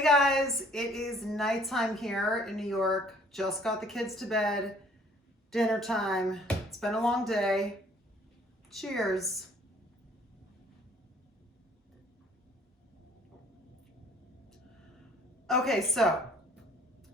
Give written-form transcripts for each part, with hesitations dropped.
Hey guys, it is nighttime here in New York. Just got the kids to bed. Dinner time. It's been a long day. Cheers. Okay, so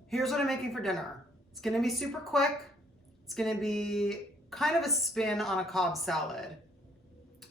here's what I'm making for dinner. It's gonna be super quick. It's gonna be kind of a spin on a Cobb salad.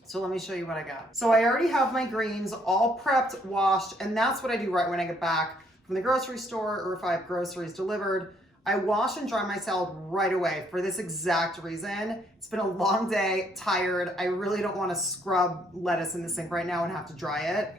So let me show you what I got. So I already have my greens all prepped, washed, and that's what I do right when I get back from the grocery store, or if I have groceries delivered. I wash and dry my salad right away for this exact reason. It's been a long day, tired. I really don't want to scrub lettuce in the sink right now and have to dry it.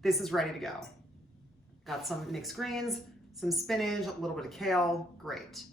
This is ready to go. Got some mixed greens, some spinach, a little bit of kale, great.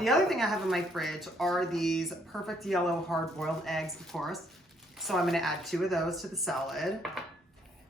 The other thing I have in my fridge are these perfect yellow hard-boiled eggs, of course. So I'm gonna add 2 of those to the salad.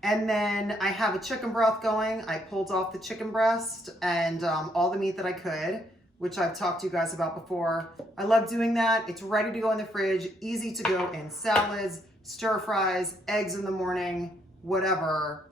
And then I have a chicken broth going. I pulled off the chicken breast and all the meat that I could, which I've talked to you guys about before. I love doing that. It's ready to go in the fridge, easy to go in salads, stir fries, eggs in the morning, whatever.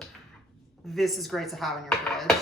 This is great to have in your fridge.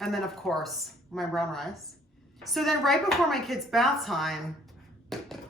And then of course, my brown rice. So then right before my kids' bath time,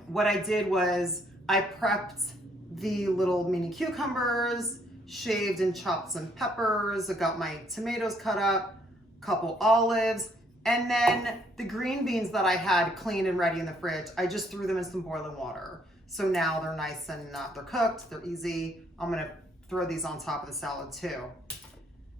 what I did was I prepped the little mini cucumbers, shaved and chopped some peppers. I got my tomatoes cut up, a couple olives, and then the green beans that I had cleaned and ready in the fridge, I just threw them in some boiling water. So now they're nice and they're cooked, they're easy. I'm gonna throw these on top of the salad too.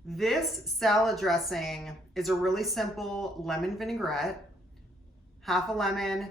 This salad dressing is a really simple lemon vinaigrette, half a lemon,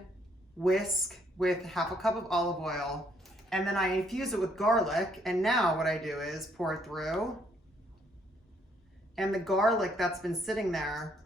whisk with half a cup of olive oil, and then I infuse it with garlic. And now what I do is pour it through. And the garlic that's been sitting there,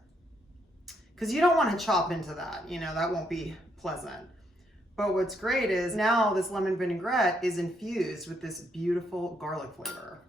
because you don't want to chop into that, you know, that won't be pleasant. But what's great is now this lemon vinaigrette is infused with this beautiful garlic flavor.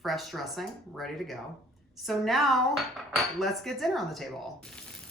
Fresh dressing, ready to go. So now let's get dinner on the table.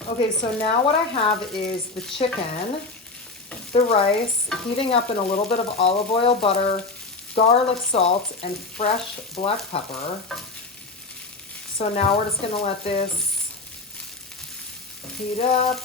Okay, so now what I have is the chicken, the rice, heating up in a little bit of olive oil, butter, garlic, salt, and fresh black pepper. So now we're just gonna let this heat up,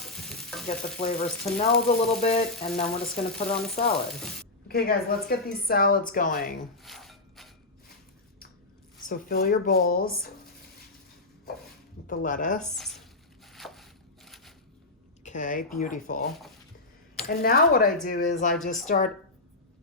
get the flavors to meld a little bit, and then we're just gonna put it on the salad. Okay guys, let's get these salads going. So fill your bowls with the lettuce. Okay, beautiful. And now what I do is I just start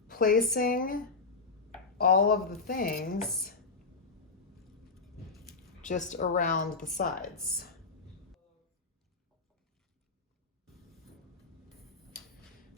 placing all of the things just around the sides.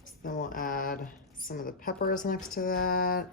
So then we'll add some of the peppers next to that.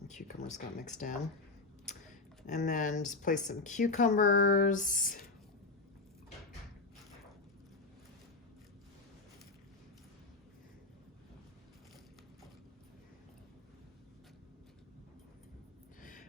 And cucumbers got mixed in. And then just place some cucumbers.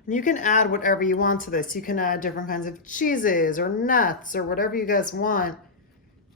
You can add whatever you want to this. You can add different kinds of cheeses or nuts or whatever you guys want.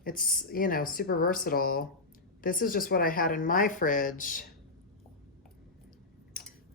It's, you know, super versatile. This is just what I had in my fridge.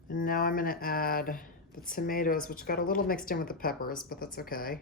And now I'm gonna add the tomatoes, which got a little mixed in with the peppers, but that's okay.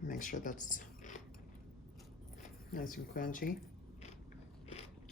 Make sure that's nice and crunchy.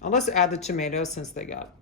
I'll just add the tomatoes since they got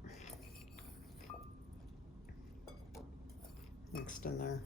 mixed in there.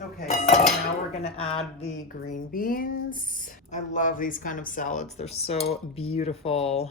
Okay, so now we're gonna add the green beans. I love these kind of salads. They're so beautiful.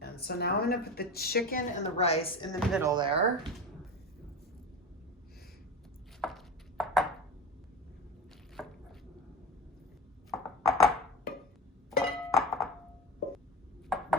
And so now I'm gonna put the chicken and the rice in the middle there.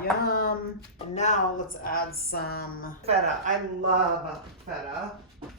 Yum. Now let's add some feta. I love feta.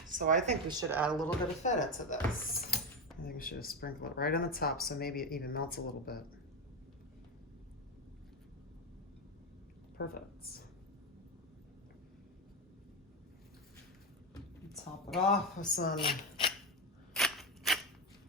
So I think we should add a little bit of feta to this. I think we should just sprinkle it right on the top so maybe it even melts a little bit. Perfect. Top it off with some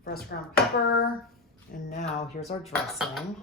fresh ground pepper. And now here's our dressing.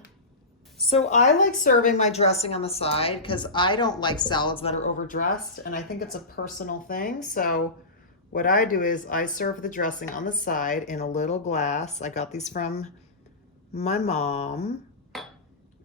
So I like serving my dressing on the side because I don't like salads that are overdressed, and I think it's a personal thing. So what I do is I serve the dressing on the side in a little glass. I got these from my mom,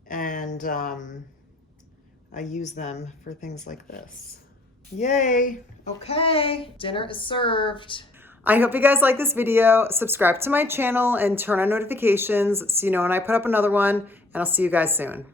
and I use them for things like this. Yay! Okay, dinner is served. I hope you guys like this video. Subscribe to my channel and turn on notifications so you know when I put up another one, and I'll see you guys soon.